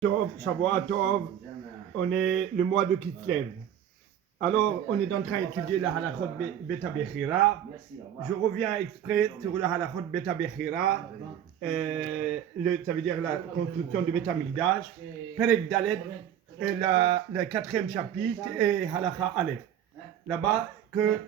Tov, Shavuot Tov, on est le mois de Kislev. Alors, on est en train d'étudier la halachot Beta Bechira. Je reviens exprès sur la halachot Beta Bechira, ça veut dire la construction du Beta Mikdash, Perek Dalet, le quatrième chapitre, et halacha Aleph. Là-bas,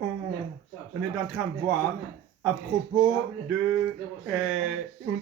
on est en train de voir à propos de,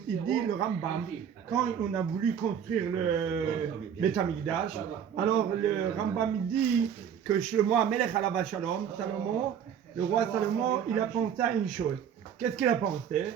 il dit le Rambam, quand on a voulu construire le Beth Amikdash, alors le Rambam dit que Shlomo Amelech Alav Shalom, Salomon, le roi Salomon, il a pensé à une chose. Qu'est-ce qu'il a pensé?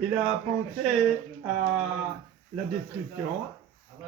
Il a pensé à la destruction,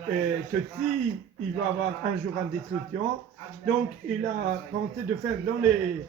et que si il va avoir un jour une destruction, donc il a pensé de faire dans les,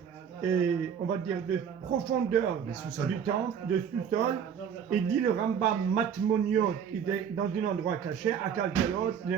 on va dire, de profondeur du temple, de sous-sol, et dit le Rambam Matmoniot, il est dans un endroit caché, à Kalkalot, dans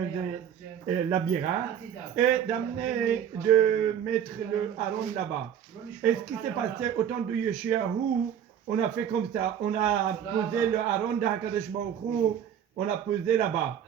un labyrinthe, et d'amener, de mettre le Aaron là-bas. Et ce qui s'est passé au temps de Yeshayahu, on a fait comme ça, on a posé le Aaron de HaKadosh Baruch Hu, on l'a posé là-bas.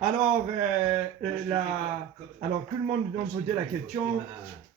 Alors, alors tout le monde nous a posé la question.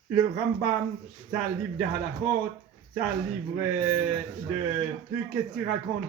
Le Rambam, c'est un livre de halachot, c'est un livre de trucs. Qu'est-ce qu'il raconte?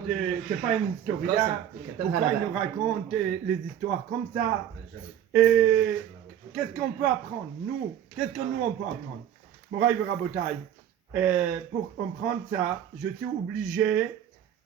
C'est pas une historien. Pourquoi il nous raconte les histoires comme ça? Et qu'est-ce qu'on peut apprendre? Qu'est-ce que nous on peut apprendre? Moraï Rabotai, pour comprendre ça, je suis obligé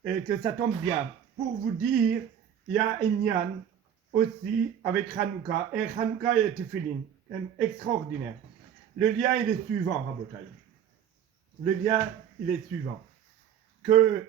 que ça tombe bien. Pour vous dire, il y a un Yann aussi avec Hanouka, et Hanouka et Tefillin, extraordinaire. Le lien, il est suivant, Rabotai. Le lien, il est suivant. Que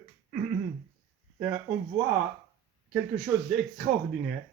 on voit quelque chose d'extraordinaire.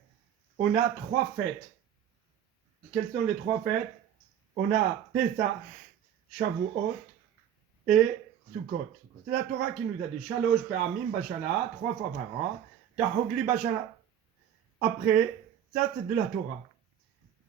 On a 3 fêtes. Quelles sont les 3 fêtes? On a Pesach, Shavuot et Sukkot. C'est la Torah qui nous a dit Shalosh Pe'amim Bashana, 3 fois par an, Tahogli Bashana. Après, ça c'est de la Torah.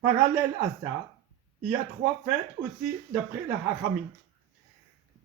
Parallèle à ça, il y a 3 fêtes aussi d'après la Hachamim.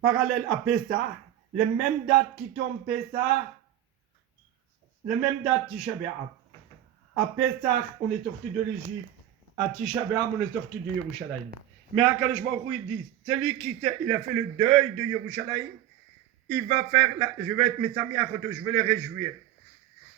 Parallèle à Pessah, les mêmes dates qui tombent Pessah, les mêmes dates Tisha B'Av. À Pessah, on est sorti de l'Égypte. À Tisha B'Av, on est sorti de Yerushalayim. Mais à Kadosh Baruch Hu, il dit, celui qui il a fait le deuil de Yerushalayim, il va faire, je vais être Mesamiach, je vais le réjouir.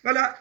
Voilà.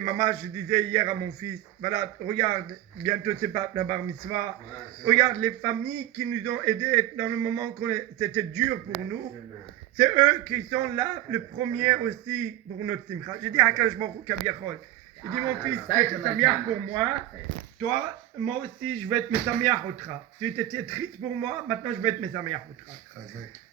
Maman, je disais hier à mon fils, voilà, regarde, bientôt c'est pas la bar mitzvah, regarde les familles qui nous ont aidés dans le moment où c'était dur pour nous, c'est eux qui sont là, le premier aussi pour notre simcha. J'ai dit à Kadosh Baruch Hu Kabiachol, il dit mon fils, tu es Mesamiach pour moi, toi, moi aussi je vais être Mesamiach Otra. Tu étais triste pour moi, maintenant je vais être Mesamiach Otra.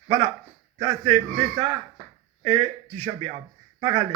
Voilà, ça c'est Pessah et Tisha B'Av, parallèle.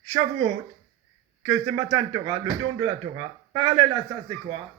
Shavuot, que c'est Matan Torah, le don de la Torah. Parallèle à ça, c'est quoi?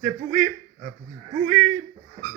C'est Purim. Purim.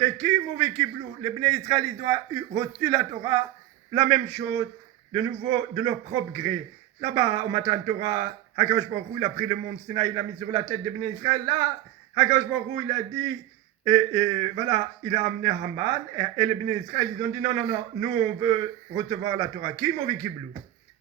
Et qui mauvais kiblou? Les Bnei Israël, ils ont reçu la Torah, la même chose, de nouveau, de leur propre gré. Là-bas, au Matan Torah, Hakadosh Baruch Hu, il a pris le mont Sinaï, il l'a mis sur la tête des Bnei Israël. Là, Hakadosh Baruch Hu, il a dit, et voilà, il a amené Haman, et les Bnei Israël, ils ont dit, non, nous, on veut recevoir la Torah. Qui mauvais kiblou?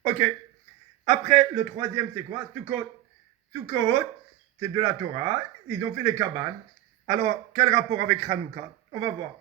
Ok. Après, le troisième, c'est quoi? Sukkot. Sukkot, c'est de la Torah. Ils ont fait les cabanes. Alors, quel rapport avec Hanouka? On va voir.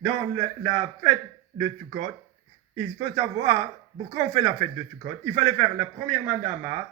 Dans la fête de Sukkot, il faut savoir pourquoi on fait la fête de Sukkot. Il fallait faire la première mandamar.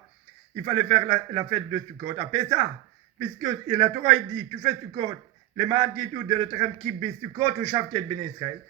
Il fallait faire la fête de Sukkot à Pessah. Puisque la Torah, il dit, tu fais Sukkot. Les mandidou de l'Eterem qui bé Sukkot ou Shavtet Ben Israël.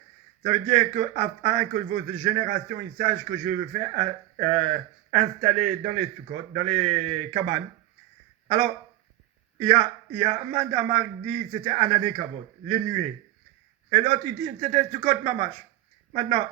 Ça veut dire afin que vos générations ils sachent que je veux faire installer dans les Sukkot, dans les cabanes. Alors, il y a un mandamar qui dit c'était Anané Kavod, les nuées. Et l'autre il dit c'était Sukkot Mamash. Maintenant,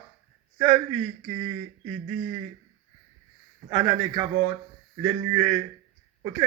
celui qui il dit Anané Kavod, les nuées, ok.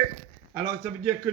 Alors ça veut dire que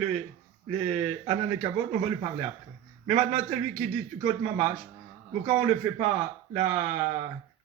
les Anané Kavod, on va lui parler après. Mais maintenant, celui qui dit Sukkot Mamash, pourquoi on ne le fait pas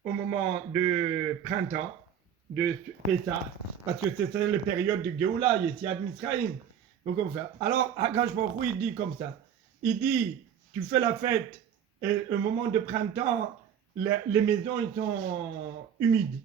au moment de printemps, de Pessah? Parce que c'est la période de Géoula, Yetziat Mitzrayim. Donc on fait. Alors, Hakadosh Baruch Hu, il dit comme ça. Il dit, tu fais la fête, et au moment de printemps, les maisons, ils sont humides,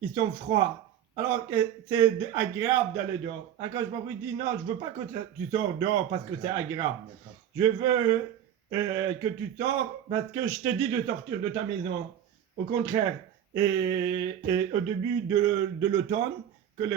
ils sont froids. Alors c'est agréable d'aller dehors. Quand je me dis non, je veux pas que tu sors dehors parce que c'est agréable. Je veux que tu sors parce que je t'ai dit de sortir de ta maison. Au contraire. Et au début de l'automne,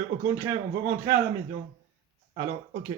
au contraire, on veut rentrer à la maison. Alors, ok.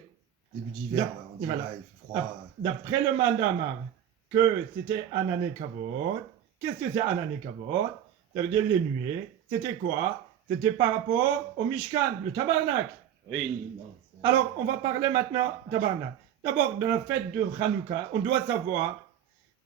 Début d'hiver, on dit voilà. il fait froid. D'après le Mandamar, que c'était Anané Kavod. Qu'est-ce que c'est Anané Kavod? Ça veut dire les nuées. C'était quoi? C'était par rapport au Mishkan, le Tabarnak. Oui. Alors, on va parler maintenant Tabarnak. D'abord, dans la fête de Hanouka, on doit savoir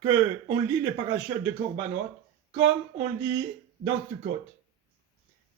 qu'on lit les parachutes de Korbanot comme on lit dans Sukkot.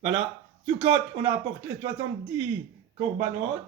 Voilà. Sukkot, on a apporté 70 Korbanot.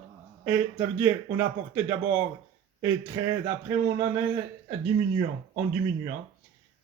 Et ça veut dire, on a apporté d'abord 13, après on en est en diminuant.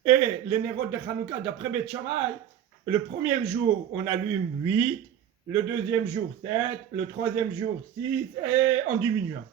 Et les Nérot de Hanouka, d'après Beth Shammai, le premier jour, on allume 8, le deuxième jour 7, le troisième jour 6, et en diminuant.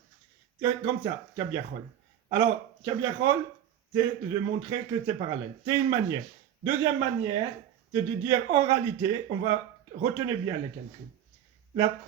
C'est comme ça, Kabiachol. Alors, Kabiachol, c'est de montrer que c'est parallèle. C'est une manière. Deuxième manière, c'est de dire, en réalité, on va retenir bien les calculs.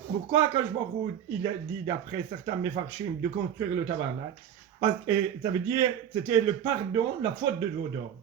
Pourquoi Akadosh Baruch Hu, il a dit d'après certains Mefarshim de construire le tabernacle? Parce que ça veut dire c'était le pardon, la faute de Vodor.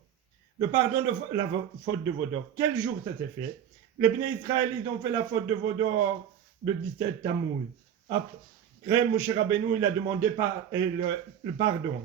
Le pardon de la faute de Vodor. Quel jour ça s'est fait? Les Bnei Israël, ils ont fait la faute de Vodor le 17 Tammuz. Après, Moshe Rabbeinu, il a demandé le pardon.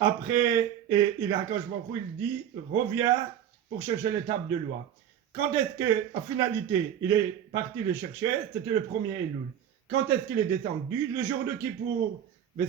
Après, Akadosh Baruch Hu, il dit reviens pour chercher les tables de loi. Quand est-ce qu'en finalité, il est parti le chercher? C'était le 1er Elul. Quand est-ce qu'il est descendu? Le jour de Kippour. Et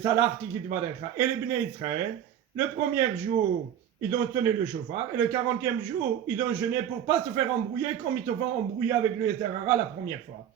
les Bnei Israël, le premier jour, ils ont sonné le chauffard. Et le 40e jour, ils ont jeûné pour ne pas se faire embrouiller comme ils se font embrouiller avec le Yetzirah la première fois.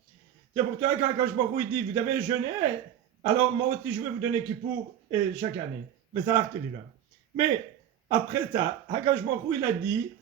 C'est pour ça qu'Akadosh Baruch Hu dit, vous avez jeûné, alors moi aussi je vais vous donner Kippour chaque année. Mais après ça, Akadosh Baruch Hu, il a dit,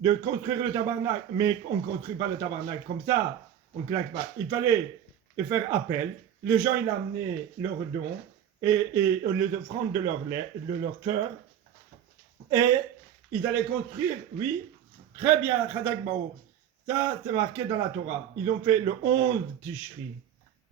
de construire le tabernacle, mais on ne construit pas le tabernacle comme ça, on ne claque pas. Il fallait faire appel, les gens ils amenaient leurs dons et les offrandes de leur cœur, et ils allaient construire, oui, très bien, Chazak Baour. Ça, c'est marqué dans la Torah. Ils ont fait le 11 Tishri,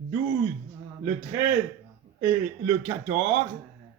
12, le 13 et le 14.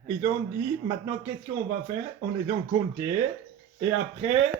Ils ont dit, maintenant, qu'est-ce qu'on va faire? On les a comptés, et après,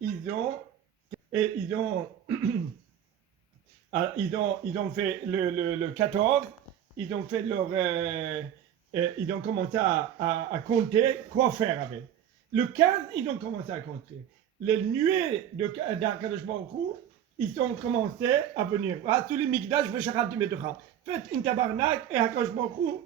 ils ont fait le 14, ils ont fait ils ont commencé à compter quoi faire avec. Le 15, ils ont commencé à compter. Les nuées d'Akadosh Baruch Hu, ils ont commencé à venir. Tous les mikdash, faites une tabernacle et Akadosh Baruch Hu,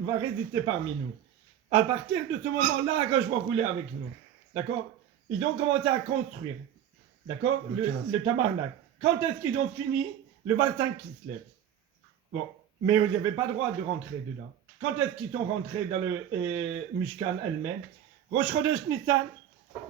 va résister parmi nous. À partir de ce moment-là, Akadosh Baruch Hu est avec nous. D'accord? Ils ont commencé à construire, d'accord, le tabernacle. Quand est-ce qu'ils ont fini? Le 25 qui se lève. Bon, mais ils n'avaient pas le droit de rentrer dedans. Quand est-ce qu'ils sont rentrés dans le Mishkan elle-même? Rosh Chodesh Nissan,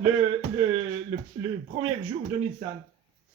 le premier jour de Nissan,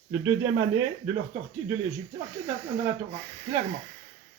le deuxième année de leur sortie de l'Égypte. C'est marqué dans la Torah, clairement.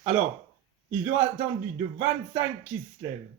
Alors, ils ont attendu de 25 qui se lèvent.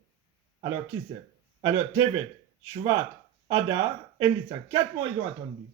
Alors, qui se lève? Alors, Tevet, Shvat, Adar et Nissan. 4 mois, ils ont attendu.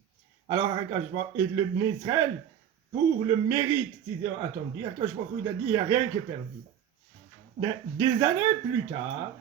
Alors, et le Bnei Israël, pour le mérite qu'ils ont attendu, il a dit, il n'y a rien qui est perdu. Des années plus tard,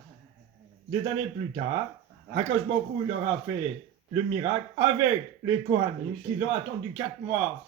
Akash Baruch Hu leur a fait le miracle avec les Kohanim, qu'ils ont attendu 4 mois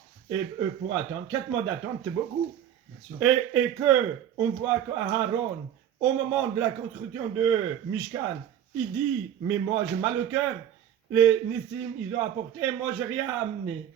pour attendre. 4 mois d'attente, c'est beaucoup. Et que on voit qu'Aaron, au moment de la construction de Mishkan, il dit, mais moi j'ai mal au cœur, les Nissim, ils ont apporté, moi j'ai rien amené.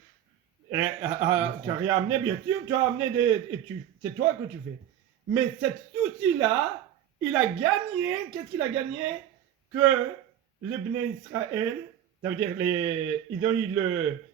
Tu n'as rien amené, bien sûr, tu as amené c'est toi que tu fais. Mais cet souci-là, il a gagné, qu'est-ce qu'il a gagné? Que les Bnei Israël, ça veut dire ils ont eu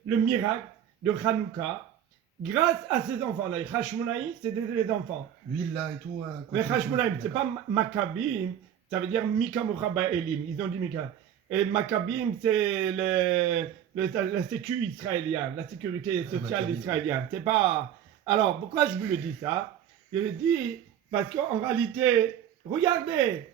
le miracle de Hanouka, grâce à ces enfants-là. Les Hashmonaïm, c'est les enfants. L'huile là et tout. Les Hashmonaïm, c'est pas Maccabim, ça veut dire Mika Mouchaba Elim. Ils ont dit Mika. Et Maccabim, c'est la sécu israélienne, la sécurité sociale israélienne. C'est pas. Alors, pourquoi je vous le dis ça? Je le dis parce qu'en réalité, regardez.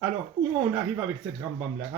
Alors, où on arrive avec cette Rambam là?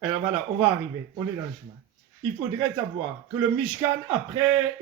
Alors voilà, on va arriver. On est dans le chemin. il faudrait savoir que le Mishkan, après,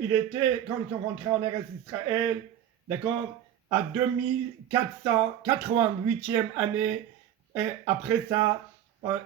quand ils sont rentrés en Eretz Israël, d'accord, à 2488e année, et après ça,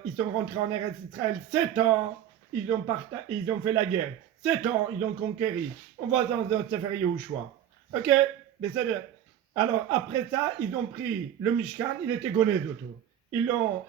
ils sont rentrés en Eretz Israël 7 ans, ils ont fait la guerre. 7 ans, ils ont conquéri. On voit dans le Sefer Yehoshua. Ok? Alors, après ça, ils ont pris le Mishkan, il était Gonézoto.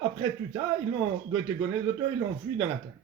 Après tout ça, ils l'ont fui dans la terre.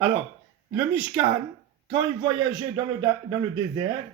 Alors, le Mishkan, quand ils voyageaient dans le désert,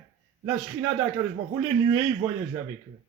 la Shrina d'Akadosh Baruch Hu, les nuées, ils voyageaient avec eux.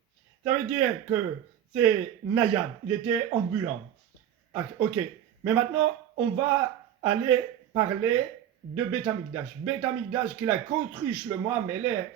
Ça veut dire que c'est Nayad, il était ambulant. Ok, mais maintenant, on va aller parler de Beth Amikdash. Beth Amikdash qu'il a construit Shlomo HaMelech,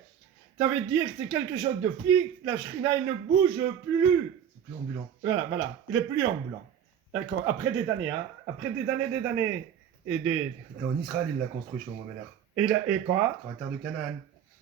ça veut dire que c'est quelque chose de fixe, la Shrina, il ne bouge plus. C'est plus ambulant. Voilà, il est plus ambulant. D'accord, après des années, après des années. Et en Israël, il l'a construit, Shlomo HaMelech. Et quoi? Sur la terre de Canaan.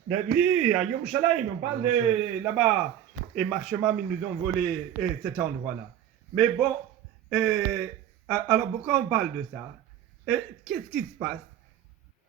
Oui, à Yerushalayim, on parle là-bas. Et Marshemam, ils nous ont volé cet endroit-là. Mais bon, alors pourquoi on parle de ça? Qu'est-ce qui se passe?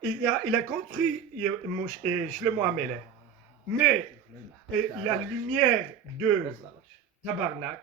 Il a construit Shlomo HaMelech. Mais la lumière de Tabarnak,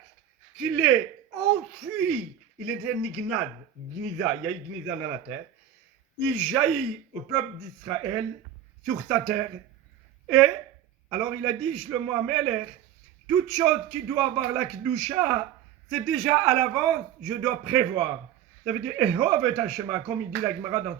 qu'il est enfui, il était Gniza, il y a eu Gniza dans la terre, il jaillit au peuple d'Israël sur sa terre. Et alors il a dit, Shlomo HaMelech, toute chose qui doit avoir la Kedusha, c'est déjà à l'avance, je dois prévoir. Ça veut dire, Ehov et Hashema, comme il dit la Gemara dans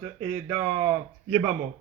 Yebamot.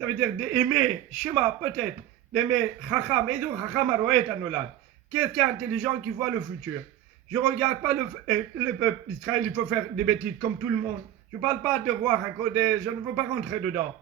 Ça veut dire d'aimer Shema, peut-être, d'aimer Chacham, et donc Chacham Aroet Anolad. Qu'est-ce qui est intelligent qui voit le futur? Je ne regarde pas le peuple d'Israël, il faut faire des bêtises comme tout le monde. Je ne parle pas de roi Hakodé, je ne veux pas rentrer dedans.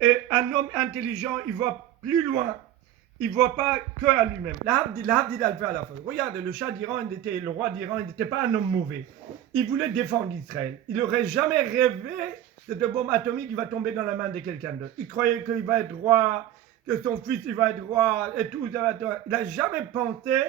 Et un homme intelligent, il voit plus loin. Il ne voit pas que à lui-même. L'Abdil al-Fa à la fois. Regarde, le roi d'Iran, il n'était pas un homme mauvais. Il voulait défendre Israël. Il n'aurait jamais rêvé que cette bombe atomique il va tomber dans la main de quelqu'un d'autre. Il croyait qu'il va être roi, que son fils il va être roi, et tout. Il n'a jamais pensé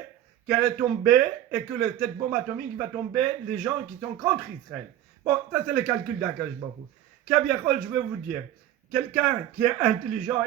qu'elle allait tomber et que cette bombe atomique va tomber les gens qui sont contre Israël. Bon, ça c'est le calcul d'Akadosh Baruch Hu. Kabiachol, je vais vous dire. Quelqu'un qui est intelligent,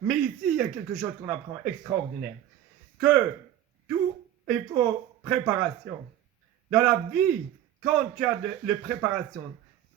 mais ici, il y a quelque chose qu'on apprend extraordinaire. Que tout, il faut préparation. Dans la vie, quand tu as les préparations,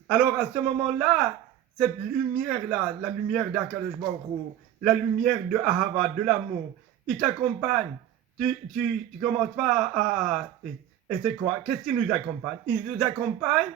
alors à ce moment-là, cette lumière-là, la lumière d'Akadosh Baruch Hu, la lumière de Ahava, de l'amour, il t'accompagne. Tu commences pas et c'est quoi? Qu'est-ce qui nous accompagne? Il nous accompagne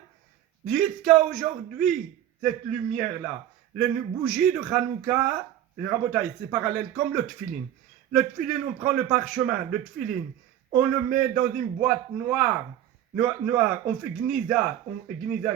jusqu'à aujourd'hui. Cette lumière-là, les bougies de Hanouka, Rabotaï, c'est parallèle comme le tfilin. Le tfilin, on prend le parchemin, le tfilin, on le met dans une boîte noire, on fait gniza,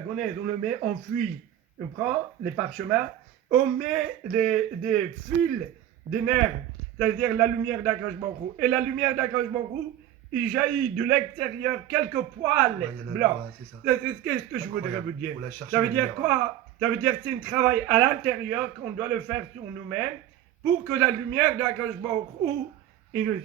gonèse, on le met enfui. On prend les parchemins, on met des fils, des nerfs, c'est-à-dire la lumière d'Akadosh Baruch Hu. Et la lumière d'Akadosh Baruch Hu, il jaillit de l'extérieur quelques poils blancs. C'est ce que je voudrais vous dire. Ça veut dire quoi? Ça veut dire que c'est un travail à l'intérieur qu'on doit le faire sur nous-mêmes pour que la lumière d'Akadosh Baruch Hu, il nous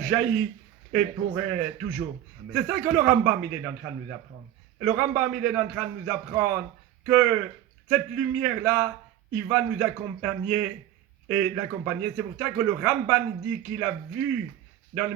jaillit et pour toujours. C'est ça que le Rambam il est en train de nous apprendre. Le Rambam il est en train de nous apprendre que cette lumière-là, il va nous accompagner et l'accompagner. C'est pour ça que le Rambam dit qu'il a vu dans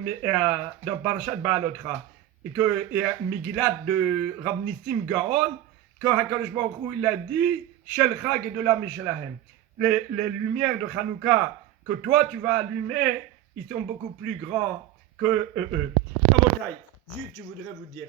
Parashat Ba'alotra et que Megillat de Rab Nissim Gaon, quand HaKadosh Baruch Hu il a dit Shel Chag et de la Mishalahem. Les lumières de Hanouka que toi tu vas allumer, ils sont beaucoup plus grands que eux. Rabotai, juste je voudrais vous dire,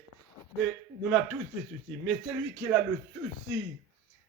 on a tous des soucis, mais celui qui a le souci,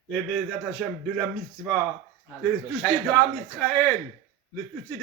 de la mitzvah, le souci de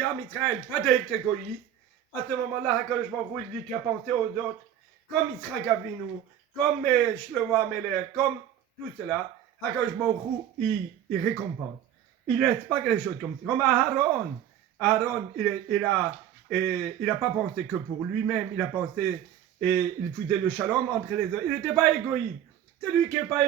Am Israël, pas d'être égoïste, à ce moment-là, HaKadosh Baruch Hu il dit tu as pensé aux autres, comme Yitzhak Avinu, comme Shlomo HaMelech, comme tout cela, HaKadosh Baruch Hu il récompense. Il ne laisse pas quelque chose comme ça. Comme Aaron. Aaron, il n'a pas pensé que pour lui-même, il a pensé et il faisait le shalom entre les autres. Il n'était pas égoïste. C'est lui qui n'est pas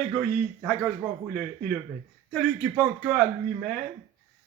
égoïste. HaKadosh Baruch Hu il le fait. C'est lui qui pense qu'à lui-même.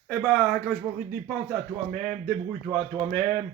Eh bien, HaKadosh Baruch Hu dit pense à toi-même, débrouille-toi toi-même.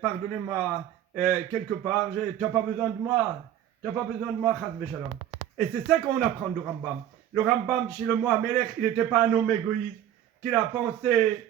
Pardonnez-moi, quelque part, tu n'as pas besoin de moi. Tu n'as pas besoin de moi, Chas v'Shalom. Et c'est ça qu'on apprend du Rambam. Le Rambam chez le Mohamelech, il n'était pas un homme égoïste, qu'il a pensé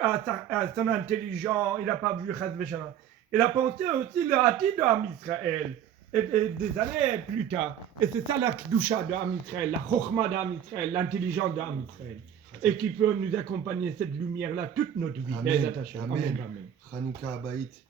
à son intelligence, il n'a pas vu Chaz v'Shalom. Il a pensé aussi le Hatid de Am Israël, et des années plus tard. Et c'est ça la Kedusha de Am Israël, la Chokhma de Am Israël, l'intelligence de Am Israël. Et qui peut nous accompagner cette lumière-là toute notre vie. Amen. Bezat Hashem. Amen. Amen. Hanouka Abaït.